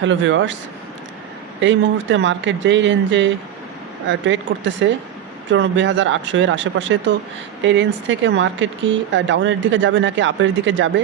Hello viewers, এই মুহূর্তে market যেই রেঞ্জে ট্রেড করতেছে 94,800 এর আশেপাশে। তো এই রেঞ্জ থেকে মার্কেট কি ডাউনের দিকে যাবে নাকি আপের দিকে যাবে?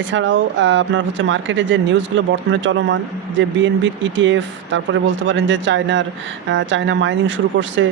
এছাড়াও আপনার হচ্ছে মার্কেটে যে নিউজগুলো বর্তমানে চলমান, যে বিএনবির ইটিএফ, তারপরে বলতে পারেন যে চায়না মাইনিং শুরু করছে,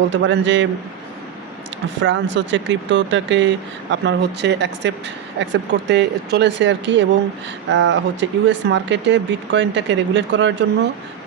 বলতে পারেন যে ফ্রান্স হচ্ছে ক্রিপ্টোটাকে আপনার হচ্ছে অ্যাকসেপ্ট করতে চলেছে আর কি, এবং হচ্ছে ইউএস মার্কেটে বিটকয়েনটাকে রেগুলেট করার জন্য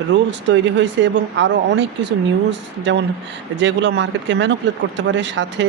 রুলস তৈরি হয়েছে, এবং আরও অনেক কিছু নিউজ যেমন যেগুলো মার্কেটকে ম্যানিপুলেট করতে পারে, সাথে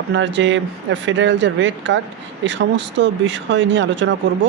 আপনার যে ফেডারেল যে রেট কাট, এই সমস্ত বিষয় নিয়ে আলোচনা করব।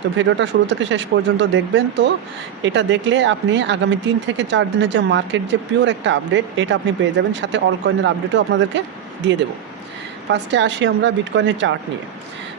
তো ভিডিওটা শুরু থেকে শেষ পর্যন্ত দেখবেন। তো এটা দেখলে আপনি আগামী 3 থেকে 4 দিনের যে মার্কেট যে পিওর একটা আপডেট, এটা আপনি পেয়ে যাবেন, সাথে অলকয়েনের আপডেটও আপনাদেরকে দিয়ে দেব। ফার্স্টে আসি আমরা বিটকয়েনের চার্ট নিয়ে।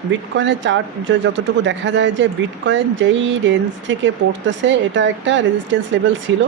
বিটকয়েনের চার্ট যতটুকু দেখা যায় যে বিটকয়েন যেই রেঞ্জ থেকে পড়তেছে, এটা একটা রেজিস্ট্যান্স লেভেল ছিল,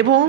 এবং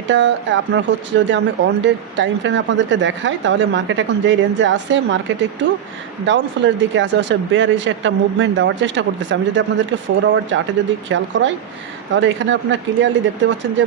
এটা আপনার হচ্ছে যদি আমি অন ডে টাইম ফ্রেমে আপনাদেরকে দেখাই, তাহলে মার্কেট এখন যেই রেঞ্জে আছে, মার্কেট একটু ডাউনফলের দিকে আসে বেয়ারিশ একটা মুভমেন্ট দেওয়ার চেষ্টা করতেছে। আমি যদি আপনাদেরকে 4 আওয়ার চার্টে যদি খেয়াল করাই, তাহলে এখানে আপনারা ক্লিয়ারলি দেখতে পাচ্ছেন যে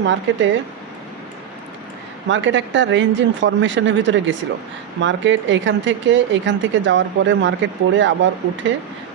মার্কেট একটা রেঞ্জিং ফরমেশনের ভিতরে গেছিলো। মার্কেট এইখান থেকে যাওয়ার পরে মার্কেট পড়ে আবার উঠে,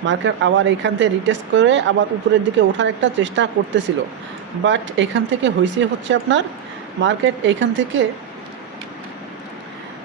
মার্কেট আবার এইখান থেকে রিটেস্ট করে আবার উপরের দিকে ওঠার একটা চেষ্টা করতেছিল। বাট এখান থেকে হচ্ছে আপনার মার্কেট এইখান থেকে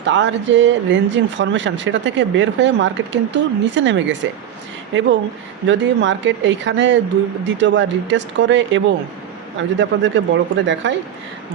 তার যে রেঞ্জিং ফরমেশন, সেটা থেকে বের হয়ে মার্কেট কিন্তু নিচে নেমে গেছে। এবং যদি মার্কেট এইখানে দ্বিতীয়বার রিটেস্ট করে, এবং আমি যদি আপনাদেরকে বড় করে দেখাই,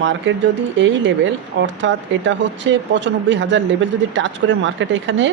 মার্কেট যদি এই লেভেল, অর্থাৎ এটা হচ্ছে 95,000 লেভেল যদি টাচ করে মার্কেট এখানে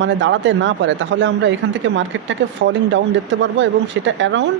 মানে দাঁড়াতে না পারে, তাহলে আমরা এখান থেকে মার্কেটটাকে ফলিং ডাউন দেখতে পারবো, এবং সেটা অ্যারাউন্ড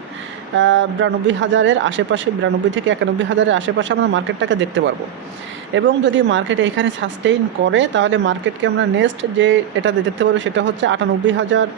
92,000-এর আশেপাশে, 92 থেকে 91,000-এর আশেপাশে আমরা মার্কেটটাকে দেখতে পারবো। এবং যদি মার্কেট এখানে সাস্টেইন করে, তাহলে মার্কেটকে আমরা নেক্সট যে এটা দেখতে পারবো সেটা হচ্ছে 98,000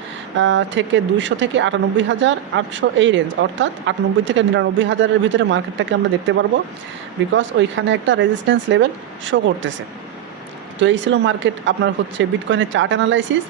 থেকে 200 থেকে 98,800 এই রেঞ্জ, অর্থাৎ 98 থেকে 99,000-এর ভিতরে মার্কেটটাকে আমরা দেখতে পারবো, বিকজ ওইখানে একটা রেজিস্ট্যান্স লেভেল শো করতেছে। তো এই ছিল মার্কেট আপনার হচ্ছে বিটকয়েনের চার্ট অ্যানালাইসিস।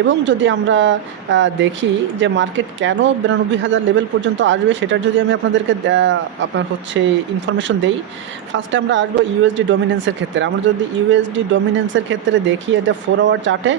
এবং যদি আমরা দেখি যে মার্কেট কেন 92,000 লেভেল পর্যন্ত আসবে, সেটার যদি আমি আপনাদেরকে আপনার হচ্ছে ইনফরমেশন দেই, ফার্স্টে আমরা আসবো ইউএসডি ডমিনেন্সের ক্ষেত্রে। আমরা যদি ইউএসডি ডমিনেন্সের ক্ষেত্রে দেখি, এটা 4 আওয়ার চার্টে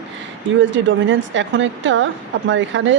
ইউএসডি ডমিনেন্স এখন একটা আপনার এখানে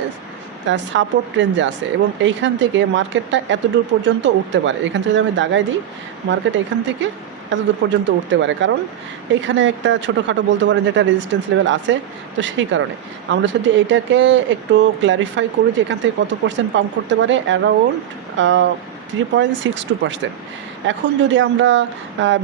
সাপোর্ট রেঞ্জে আছে, এবং এইখান থেকে মার্কেটটা এত দূর পর্যন্ত উঠতে পারে। এখান থেকে যদি আমি দাগাই দিই, মার্কেট এখান থেকে এত দূর পর্যন্ত উঠতে পারে, কারণ এইখানে একটা ছোটোখাটো বলতে পারেন যে একটা রেজিস্ট্যান্স লেভেল আছে। তো সেই কারণে আমরা যদি এইটাকে একটু ক্ল্যারিফাই করি যে এখান থেকে কত পার্সেন্ট পাম্প করতে পারে, অ্যারাউন্ড 3.62%। এখন যদি আমরা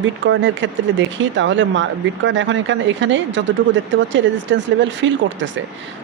বিটকয়েনের ক্ষেত্রে দেখি, তাহলে বিটকয়েন এখন এখানে যতটুকু দেখতে পাচ্ছি রেজিস্ট্যান্স লেভেল ফিল করতেছে।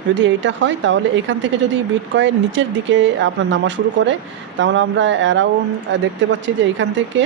যদি এইটা হয়, তাহলে এখান থেকে যদি বিটকয়েন নিচের দিকে আপনার নামা শুরু করে, তাহলে আমরা অ্যারাউন্ড দেখতে পাচ্ছি যে এইখান থেকে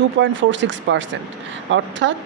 2.46%, অর্থাৎ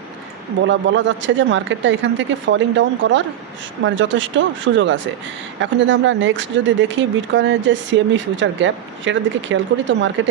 বলা যাচ্ছে যে মার্কেটটা এখান থেকে ফলিং ডাউন করার মানে যথেষ্ট সুযোগ আছে। এখন যদি আমরা নেক্সট যদি দেখি বিটকয়েনের যে সিএমই ফিউচার গ্যাপ, সেটার দিকে খেয়াল করি, তো মার্কেটে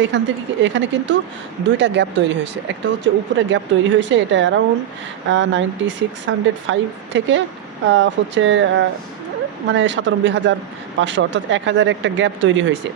এখানে কিন্তু দুইটা গ্যাপ তৈরি হয়েছে। একটা হচ্ছে উপরে গ্যাপ তৈরি হয়েছে, এটা অ্যারাউন্ড 9605 থেকে হচ্ছে মানে 97,500, অর্থাৎ 1,000 একটা গ্যাপ তৈরি হয়েছে।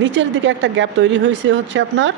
নিচের দিকে একটা গ্যাপ তৈরি হয়েছে হচ্ছে আপনার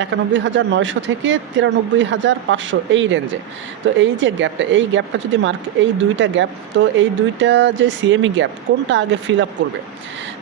91,900 থেকে 93,500 এই রেঞ্জে। তো এই যে গ্যাপটা, এই গ্যাপটা যদি এই দুইটা গ্যাপ, তো এই দুইটা যে সিএমই গ্যাপ, কোনটা আগে ফিল আপ করবে?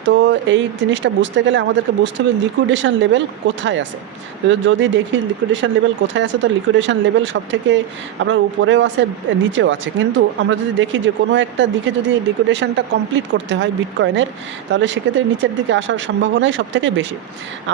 তো এই জিনিসটা বুঝতে গেলে আমাদেরকে বুঝতে হবে লিকুইডেশন লেভেল কোথায় আছে। যদি দেখি লিকুইডেশন লেভেল কোথায় আছে, তো লিকুইডেশন লেভেল সব থেকে আপনার উপরেও আছে, নিচেও আছে। কিন্তু আমরা যদি দেখি যে কোনো একটা দিকে যদি লিকুইডেশনটা কমপ্লিট করতে হয় বিটকয়েনের, তাহলে সেক্ষেত্রে নিচের দিকে আসার সম্ভাবনাই সব থেকে বেশি।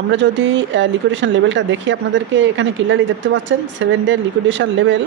আমরা যদি লিকুইডেশন লেভেলটা দেখি, আপনাদেরকে এখানে ক্লিয়ারলি দেখতে পাচ্ছেন 7 ডে লিকুইডেশন লেভেল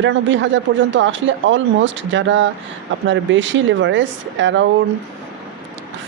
92,000 পর্যন্ত আসলে অলমোস্ট যারা আপনার বেশি leverage, around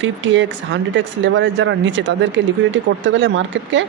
50x 100x leverage যারা নিচে, তাদেরকে লিকুইডিটি করতে গেলে মার্কেটকে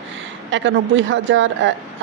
91,000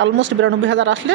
অলমোস্ট 92,000 আসলে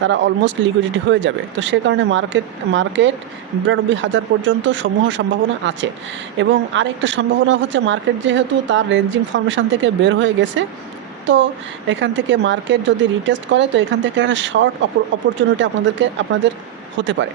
তারা অলমোস্ট লিকুইডিটি হয়ে যাবে। তো সে কারণে মার্কেট 92,000 পর্যন্ত সমূহ সম্ভাবনা আছে। এবং আরেকটা সম্ভাবনা হচ্ছে মার্কেট যেহেতু তার রেঞ্জিং ফরমেশন থেকে বের হয়ে গেছে, তো এখান থেকে মার্কেট যদি রিটেস্ট করে, তো এখান থেকে একটা শর্ট অপরচুনিটি আপনাদের হতে পারে।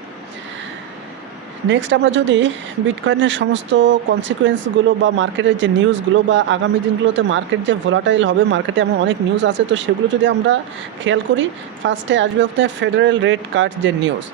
নেক্সট আমরা যদি বিটকয়েনের সমস্ত কনসিকুয়েন্সগুলো বা মার্কেটের যে নিউজগুলো বা আগামী দিনগুলোতে মার্কেট যে ভোলাটাইল হবে, মার্কেটে এমন অনেক নিউজ আছে, তো সেগুলো যদি আমরা খেয়াল করি, ফার্স্টে আসবে আপনার ফেডারেল রেট কাট যে নিউজ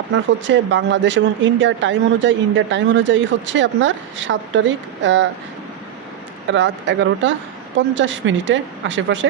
আপনার হচ্ছে বাংলাদেশ এবং ইন্ডিয়ার টাইম অনুযায়ী হচ্ছে আপনার 7 তারিখ রাত 11:50 আশেপাশে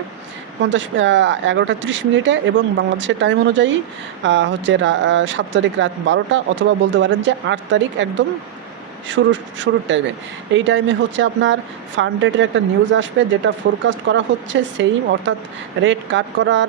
11:30 এবং বাংলাদেশের টাইম অনুযায়ী হচ্ছে 7 তারিখ রাত 12টা, অথবা বলতে পারেন যে 8 তারিখ একদম শুরুর টাইমে। এই টাইমে হচ্ছে আপনার ফান্ড রেটের একটা নিউজ আসবে, যেটা ফোরকাস্ট করা হচ্ছে সেম, অর্থাৎ রেট কাট করার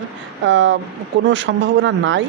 কোনো সম্ভাবনা নাই।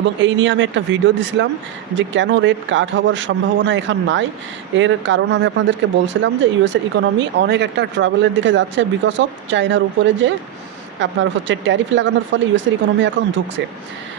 এবং এই নিয়ে আমি একটা ভিডিও দিছিলাম যে কেন রেট কাট হওয়ার সম্ভাবনা এখন নাই। এর কারণ আমি আপনাদেরকে বলছিলাম যে ইউএসের ইকোনমি অনেক একটা ট্রাভেলের দিকে যাচ্ছে বিকজ অফ চায়নার উপরে যে আপনার হচ্ছে ট্যারিফ লাগানোর ফলে ইউএসের ইকোনমি এখন ঢুকছে।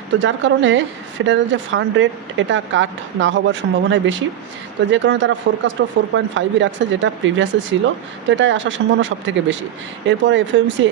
তো যার কারণে ফেডারেল যে ফান্ড রেট এটা কাট না হওয়ার সম্ভাবনাই বেশি। তো যে কারণে তারা ফোরকাস্টও 4.5ই রাখছে, যেটা প্রিভিয়াসে ছিল। তো এটাই আসার সম্ভাবনা সবথেকে বেশি। এরপরে এফওএমসি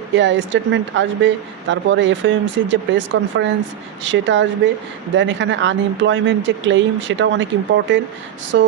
স্টেটমেন্ট আসবে, তারপরে এফওএমসির যে প্রেস কনফারেন্স সেটা আসবে, দেন এখানে আনএমপ্লয়মেন্ট যে ক্লেইম সেটাও অনেক ইম্পর্টেন্ট। সো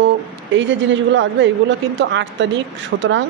এই যে জিনিসগুলো আসবে এইগুলো কিন্তু 8 তারিখ, সুতরাং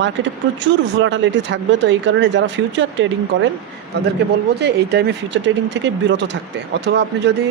মার্কেটে প্রচুর ভোলাটিলিটি থাকবে। তো এই কারণে যারা ফিউচার ট্রেডিং করেন তাদেরকে বলবো যে এই টাইমে ফিউচার ট্রেডিং থেকে বিরত থাকতে, অথবা আপনি যদি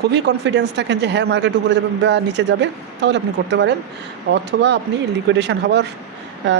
খুবই কনফিডেন্স থাকেন যে হ্যাঁ মার্কেট উপরে যাবে বা নিচে যাবে, তাহলে আপনি করতে পারেন, অথবা আপনি লিকুইডেশন হওয়ার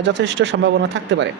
যথেষ্ট সম্ভাবনা থাকতে পারে।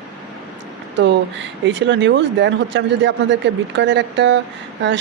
তো এই ছিল নিউজ। দেন হচ্ছে আমি যদি আপনাদেরকে বিটকয়েনের একটা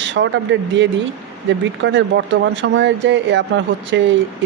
শর্ট আপডেট দিয়ে দিই, যে বিটকয়েনের বর্তমান সময়ের যে আপনার হচ্ছে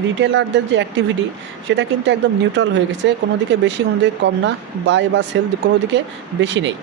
রিটেলারদের যে অ্যাক্টিভিটি সেটা কিন্তু একদম নিউট্রাল হয়ে গেছে, কোনো দিকে বেশি কোনো দিকে কম না, বাই বা সেল কোনো দিকে বেশি নেই।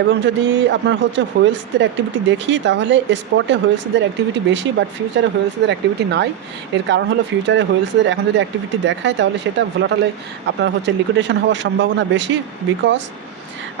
এবং যদি আপনার হচ্ছে হোয়েলসদের অ্যাক্টিভিটি দেখি, তাহলে স্পটে হোয়েলসদের অ্যাক্টিভিটি বেশি, বাট ফিউচারে হোয়েলসদের অ্যাক্টিভিটি নাই। এর কারণ হলো ফিউচারে হোয়েলসদের এখন যদি অ্যাক্টিভিটি দেখায় তাহলে সেটা ভোলাটাইলে আপনার হচ্ছে লিকুইডেশন হওয়ার সম্ভাবনা বেশি, বিকজ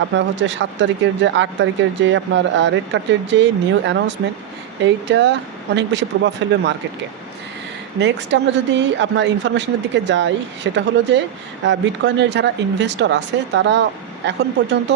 আপনার হচ্ছে 7 তারিখের যে 8 তারিখের যে আপনার রেট কাটের যে নিউ অ্যানাউন্সমেন্ট, এইটা অনেক বেশি প্রভাব ফেলবে মার্কেটকে। নেক্সট আমরা যদি আপনার ইনফরমেশনের দিকে যাই, সেটা হলো যে বিটকয়েনের যারা ইনভেস্টর আছে তারা এখন পর্যন্ত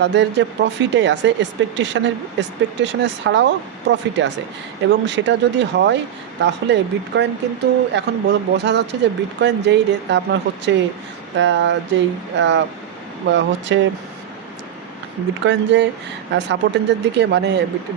তাদের যে প্রফিটে আছে, এক্সপেকটেশনের ছাড়াও প্রফিটে আছে। এবং সেটা যদি হয় তাহলে বিটকয়েন কিন্তু এখন বোঝা যাচ্ছে যে বিটকয়েন যেই আপনার হচ্ছে হচ্ছে বিটকয়েন যে সাপোর্ট রেঞ্জের দিকে মানে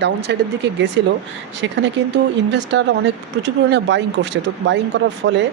ডাউন সাইডের দিকে গেছিলো, সেখানে কিন্তু ইনভেস্টাররা অনেক প্রচুর পরিমাণে বাইং করছে। তো বাইং করার ফলে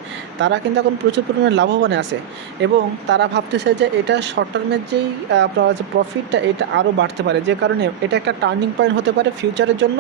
তারা কিন্তু এখন প্রচুর পরিমাণে লাভবানে আছে, এবং তারা ভাবতেছে যে এটা শর্ট টার্মের যেই আপনার যে প্রফিটটা এটা আরও বাড়তে পারে, যে কারণে এটা একটা টার্নিং পয়েন্ট হতে পারে ফিউচারের জন্য।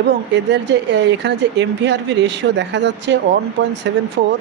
এবং এদের যে এখানে যে এমভিআরভি রেশিও দেখা যাচ্ছে 1.74,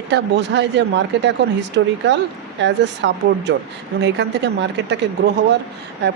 এটা বোঝায় যে মার্কেট এখন historical as a support zone, এবং এখান থেকে মার্কেটটাকে গ্রো হওয়ার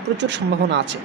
প্রচুর সম্ভাবনা আছে।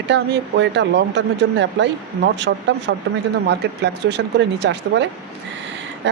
এটা লং টার্মের জন্য অ্যাপ্লাই, নট শর্ট টার্মে কিন্তু মার্কেট ফ্ল্যাকচুয়েশন করে নিচে আসতে পারে।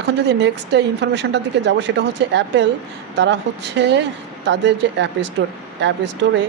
এখন যদি নেক্সট ইনফরমেশনটার দিকে যাব, সেটা হচ্ছে অ্যাপেল। তারা হচ্ছে তাদের যে অ্যাপ স্টোরে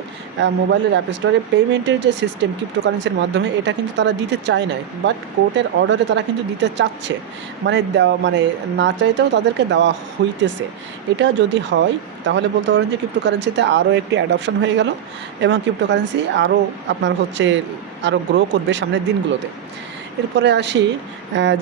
মোবাইলের অ্যাপ স্টোরে পেমেন্টের যে সিস্টেম ক্রিপ্টোকারেন্সির মাধ্যমে, এটা কিন্তু তারা দিতে চায় নাই, বাট কোর্টের অর্ডারে তারা কিন্তু দিতে চাচ্ছে, মানে না চাইতেও তাদেরকে দেওয়া হইতেছে। এটা যদি হয় তাহলে বলতে পারেন যে ক্রিপ্টোকারেন্সিতে আরও একটি অ্যাডপশন হয়ে গেল, এবং ক্রিপ্টোকারেন্সি আরও গ্রো করবে সামনের দিনগুলোতে। এরপরে আসি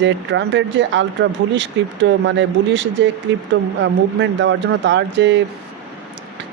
যে ট্রাম্পের যে আলট্রা বুলিশ যে ক্রিপ্টো মুভমেন্ট দেওয়ার জন্য তার যে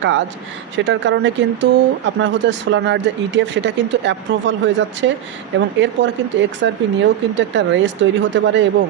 কাজ, সেটার কারণে কিন্তু আপনার হচ্ছে সোলানার যে ইটিএফ সেটা কিন্তু অ্যাপ্রুভাল হয়ে যাচ্ছে, এবং এরপর কিন্তু এক্সআরপি নিয়েও কিন্তু একটা রেস তৈরি হতে পারে। এবং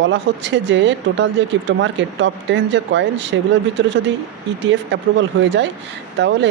বলা হচ্ছে যে টোটাল যে ক্রিপ্টো মার্কেট টপ 10 যে কয়েন, সেগুলোর ভিতরে যদি ইটিএফ অ্যাপ্রুভাল হয়ে যায়, তাহলে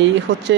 এই হচ্ছে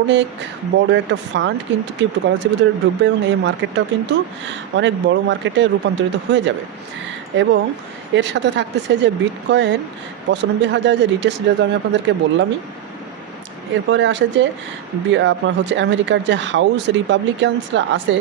অনেক বড় একটা ফান্ড কিন্তু ক্রিপ্টোকারেন্সির ভিতরে ঢুকবে, এবং এই মার্কেটটাও কিন্তু অনেক বড় মার্কেটে রূপান্তরিত হয়ে যাবে। এবং এর সাথে থাকতেছে যে বিটকয়েন 95,000 যে রিটেস্ট, যেটা আমি আপনাদেরকে বললামই। এরপরে আসে যে আপনার হচ্ছে আমেরিকার যে হাউস রিপাবলিকানসরা আছে,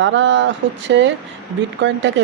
তারা হচ্ছে বিটকয়েনটাকে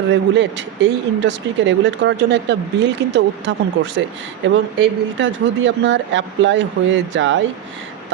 এই ইন্ডাস্ট্রিকে রেগুলেট করার জন্য একটা বিল কিন্তু উত্থাপন করছে। এবং এই বিলটা যদি আপনার অ্যাপ্লাই হয়ে যায়,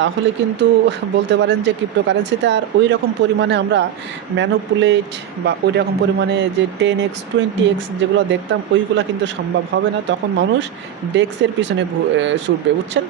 তাহলে কিন্তু বলতে পারেন যে ক্রিপ্টোকারেন্সিতে আর ওই রকম পরিমাণে আমরা ম্যানুপুলেট বা ওই রকম পরিমাণে যে 10x 20x যেগুলো দেখতাম, ওইগুলো কিন্তু সম্ভব হবে না। তখন মানুষ ডেক্সের পিছনে ছুটবে, বুঝছেন?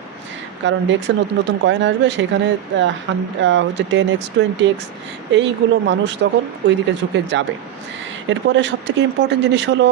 কারণ ডেক্সে নতুন নতুন কয়েন আসবে, সেখানে হচ্ছে 10x 20x এইগুলো মানুষ তখন ওই দিকে ঝুঁকে যাবে। এরপরে সবথেকে ইম্পর্টেন্ট জিনিস হলো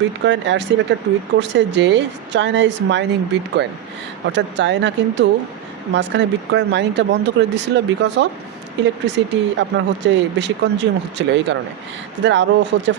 বিটকয়েন অ্যাডসিপ একটা টুইট করছে যে চায়না ইজ মাইনিং বিটকয়েন, অর্থাৎ চায়না কিন্তু মাঝখানে বিটকয়েন মাইনিংটা বন্ধ করে দিয়েছিল বিকজ অফ ইলেকট্রিসিটি আপনার হচ্ছে বেশি কনজিউম হচ্ছিলো এই কারণে। তাদের আরও হচ্ছে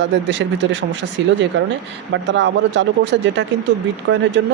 তাদের দেশের ভিতরে সমস্যা ছিল যে কারণে, বাট তারা আবারও চালু করছে, যেটা কিন্তু বিটকয়েনের জন্য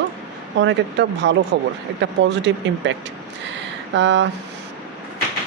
অনেক একটা ভালো খবর, একটা পজিটিভ ইম্প্যাক্ট।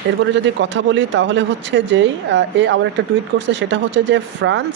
এরপরে যদি কথা বলি তাহলে হচ্ছে যেই আবার একটা টুইট করছে, সেটা হচ্ছে যে ফ্রান্স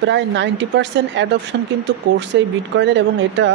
প্রায় 90% অ্যাডপশন কিন্তু করছে এই বিটকয়েনের, এবং এটা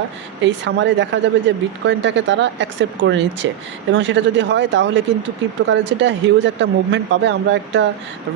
এই সামারে দেখা যাবে যে বিটকয়েনটাকে তারা অ্যাকসেপ্ট করে নিচ্ছে, এবং সেটা যদি হয় তাহলে কিন্তু ক্রিপ্টোকারেন্সিটা হিউজ একটা মুভমেন্ট পাবে, আমরা একটা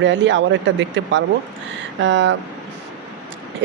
র্যালি আবার একটা দেখতে পারবো।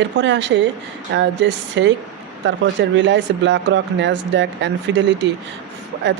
এরপরে আসে যে সেক, তারপর হচ্ছে Reliance, BlackRock, Nasdaq and fidelity,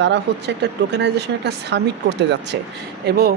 তারা হচ্ছে একটা টোকেনাইজেশন একটা সামিট করতে যাচ্ছে। এবং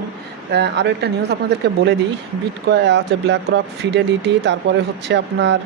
আরও একটা নিউজ আপনাদেরকে বলে দিই, বিটকয়েন হচ্ছে ব্ল্যাকরক, ফিডেলিটি, তারপরে হচ্ছে আপনার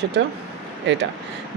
সেটা এটা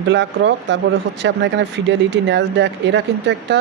ব্ল্যাকরক, তারপরে হচ্ছে আপনার এখানে ফিডেলিটি, ন্যাসড্যাক, এরা কিন্তু একটা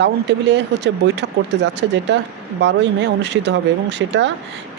রাউন্ড টেবিলে হচ্ছে বৈঠক করতে যাচ্ছে, যেটা 12ই মে অনুষ্ঠিত হবে, এবং সেটা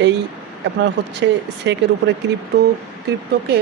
এই আপনার হচ্ছে সেকের উপরে ক্রিপ্টোকে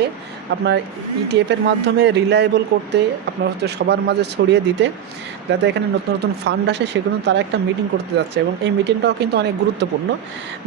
আপনার ইটিএফের মাধ্যমে রিলায়েবল করতে, আপনার হচ্ছে সবার মাঝে ছড়িয়ে দিতে, যাতে এখানে নতুন নতুন ফান্ড আসে, সেগুলো তারা একটা মিটিং করতে যাচ্ছে, এবং এই মিটিংটাও কিন্তু অনেক গুরুত্বপূর্ণ।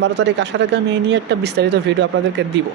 12 তারিখ আসার আগে আমি এই নিয়ে একটা বিস্তারিত ভিডিও আপনাদেরকে দিব।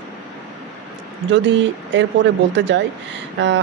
যদি এরপরে বলতে যাই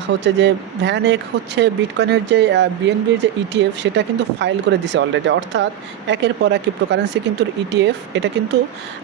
হচ্ছে যে ভ্যানেক হচ্ছে বিটকয়েনের যে বিএনবির যে ইটিএফ, সেটা কিন্তু ফাইল করে দিছে অলরেডি, অর্থাৎ একের পর এক ক্রিপ্টোকারেন্সি কিন্তু ইটিএফ এটা কিন্তু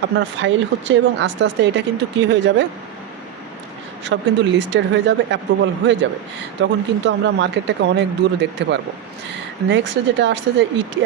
আপনার ফাইল হচ্ছে, এবং আস্তে আস্তে এটা কিন্তু কী হয়ে যাবে, সব কিন্তু লিস্টেড হয়ে যাবে, অ্যাপ্রুভাল হয়ে যাবে, তখন কিন্তু আমরা মার্কেটটাকে অনেক দূর দেখতে পারবো। নেক্সট যেটা আসছে যে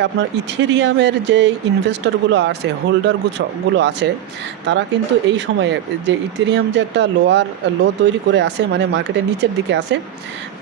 আপনার ইথেরিয়ামের যে ইনভেস্টরগুলো আছে, হোল্ডারগুলো আছে, তারা কিন্তু এই সময়ে যে ইথেরিয়াম যে একটা লো তৈরি করে আসে, মানে মার্কেটের নিচের দিকে আসে,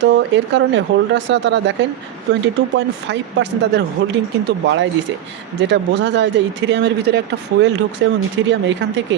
তো এর কারণে হোল্ডার্সরা তারা দেখেন 22.5% তাদের হোল্ডিং কিন্তু বাড়ায় দিছে, যেটা বোঝা যায় যে ইথেরিয়ামের ভিতরে একটা ফুয়েল ঢুকছে, এবং ইথেরিয়াম এইখান থেকে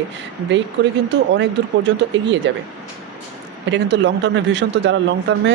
ব্রেক করে কিন্তু অনেক দূর পর্যন্ত এগিয়ে যাবে। এটা কিন্তু লং টার্মে ভীষণ, তো যারা লং টার্মে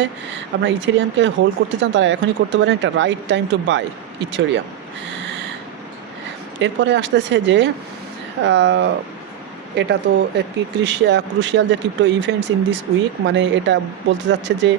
আপনার ইথেরিয়ামকে হোল্ড করতে চান তারা এখনই করতে পারেন, একটা right time to buy Ethereum. এরপরে আসতেছে যে এটা তো একটি ক্রুশিয়াল যে crypto events in this week, মানে এটা বলতে চাচ্ছে যে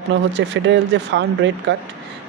আপনার হচ্ছে ফেডারেল যে ফান্ড রেট কাট,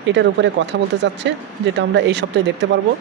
এটার উপরে কথা বলতে চাচ্ছে, যেটা আমরা এই সপ্তাহে দেখতে পারবো।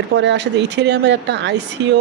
এরপরে আসে যে ইথেরিয়ামের একটা আইসিও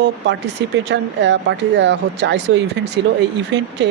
হচ্ছে আইসিও ইভেন্ট ছিল, এই ইভেন্টে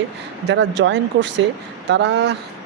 যারা জয়েন করছে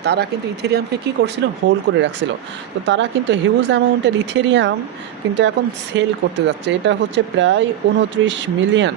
তারা কিন্তু ইথেরিয়ামকে কী করছিল, হোল্ড করে রাখছিল, তো তারা কিন্তু হিউজ অ্যামাউন্টের ইথেরিয়াম কিন্তু এখন সেল করতে যাচ্ছে, এটা হচ্ছে প্রায় 29 মিলিয়ন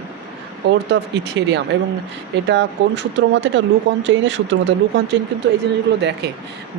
ওর্থ অফ ইথেরিয়াম। এবং এটা কোন সূত্র মতে, এটা লুক অন চেইনের সূত্র মতে। লুক অন চেইন কিন্তু এই জিনিসগুলো দেখে,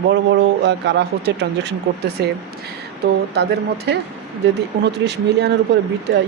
বড় বড় কারা হচ্ছে ট্রানজ্যাকশন করতেছে, তো তাদের মধ্যে যদি 29 মিলিয়নের উপরে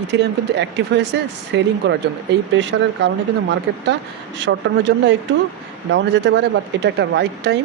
ইথেরিয়াম কিন্তু অ্যাক্টিভ হয়েছে সেলিং করার জন্য, এই প্রেশারের কারণে কিন্তু মার্কেটটা শর্ট টার্মের জন্য একটু ডাউনে যেতে পারে, বাট এটা একটা right time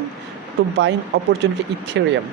two buying opportunity Ethereum.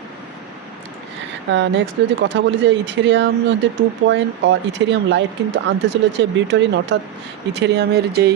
Next যদি কথা বলি যে ইথেরিয়াম 2 আর ইথেরিয়াম লাইট কিন্তু আনতে চলেছে বিউটারিন, অর্থাৎ ইথেরিয়ামের যেই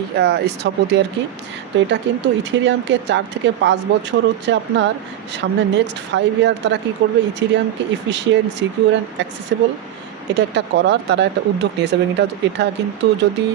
স্থপতি আর কি, তো এটা কিন্তু ইথেরিয়ামকে 4 থেকে 5 বছর হচ্ছে আপনার সামনে নেক্সট 5 ইয়ার তারা কী করবে, ইথেরিয়ামকে এফিশিয়েন্ট, সিকিউর অ্যান্ড অ্যাক্সেসিবল এটা একটা করার তারা একটা উদ্যোগ নিয়েছে, এবং এটা কিন্তু যদি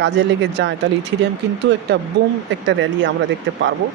কাজে লেগে যায় তাহলে ইথেরিয়াম কিন্তু একটা বুম একটা র্যালি আমরা দেখতে পারবো।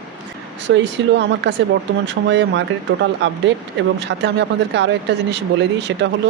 সো এই ছিল আমার কাছে বর্তমান সময়ে মার্কেটের টোটাল আপডেট, এবং সাথে আমি আপনাদেরকে আরও একটা জিনিস বলে দিই, সেটা হলো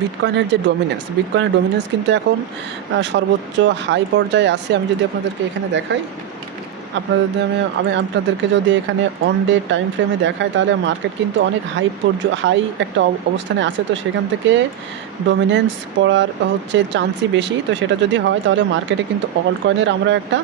বিটকয়েনের যে বিটকয়েনের ডমিনেন্স কিন্তু এখন সর্বোচ্চ হাই পর্যায়ে আছে। আমি যদি আপনাদেরকে এখানে দেখাই, আমি আপনাদেরকে যদি এখানে অন ডে টাইম ফ্রেমে দেখাই, তাহলে মার্কেট কিন্তু অনেক হাই একটা অবস্থানে আছে, তো সেখান থেকে ডমিনেন্স পড়ার হচ্ছে চান্সই বেশি। তো সেটা যদি হয় তাহলে মার্কেটে কিন্তু অল কয়েনের আমরা একটা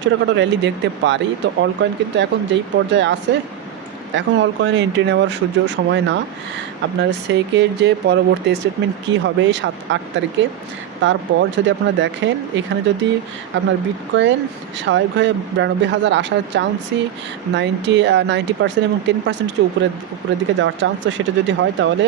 ছোটোখাটো র্যালি দেখতে পারি। তো অল কয়েন কিন্তু এখন যেই পর্যায়ে আছে, এখন অল কয়েনে এন্ট্রি নেওয়ার সময় না। আপনার সেকের যে পরবর্তী স্টেটমেন্ট কি হবে 7-8 তারিখে, তারপর যদি আপনারা দেখেন এখানে যদি আপনার বিটকয়েন স্বাভাবিকভাবে 92,000 আসার চান্সই 90% এবং 10% হচ্ছে উপরের দিকে যাওয়ার চান্স। তো সেটা যদি হয় তাহলে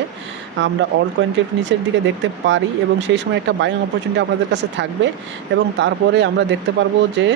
আমরা অল কয়েনকে একটু নিচের দিকে দেখতে পারি, এবং সেই সময় একটা বাইং অপরচুনিটি আপনাদের কাছে থাকবে, এবং তারপরে আমরা দেখতে পারবো যে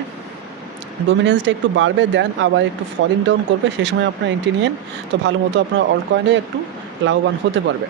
ডোমিনেন্সটা একটু বাড়বে, দেন আবার একটু ফলিং ডাউন করবে, সেই সময় আপনার এন্ট্রি নিয়েন, তো ভালো মতো আপনার অল কয়েনে একটু লাভবান হতে পারবে।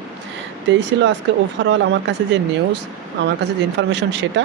তো এই ছিল আজকে ওভারঅল আমার কাছে যে নিউজ। আমার কাছে যে ইনফরমেশন সেটা।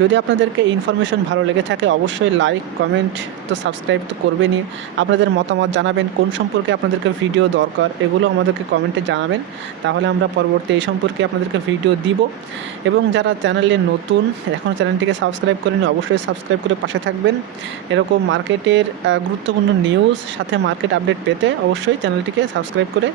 যদি আপনাদেরকে ইনফরমেশন ভালো লেগে থাকে অবশ্যই লাইক কমেন্ট তো সাবস্ক্রাইব তো করবেনই। আপনাদের মতামত জানাবেন কোন সম্পর্কে আপনাদেরকে ভিডিও দরকার, এগুলো আমাদেরকে কমেন্টে জানাবেন, তাহলে আমরা পরবর্তী এই সম্পর্কে আপনাদেরকে ভিডিও দিব। এবং যারা চ্যানেলে নতুন এখনও চ্যানেলটিকে সাবস্ক্রাইব করেনি অবশ্যই সাবস্ক্রাইব করে পাশে থাকবেন। এরকম মার্কেটের গুরুত্বপূর্ণ নিউজ সাথে মার্কেট আপডেট পেতে অবশ্যই চ্যানেলটিকে সাবস্ক্রাইব করে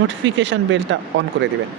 নোটিফিকেশান বেলটা অন করে দেবেন।